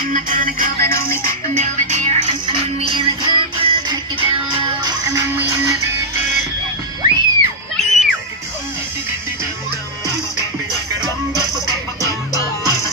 I'm not gonna go, but only pop and over there. And when we in the club, we'll take it down low. And when we in the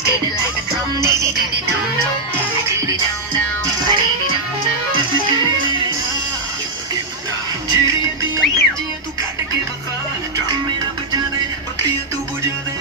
did it like a drum, dee dee dee dee dum dum, dee dee dum dum, dee dee dum dum. जीरी दिया तू काट के बखा drum मेरा बजा दे पत्तियां तू बुझा दे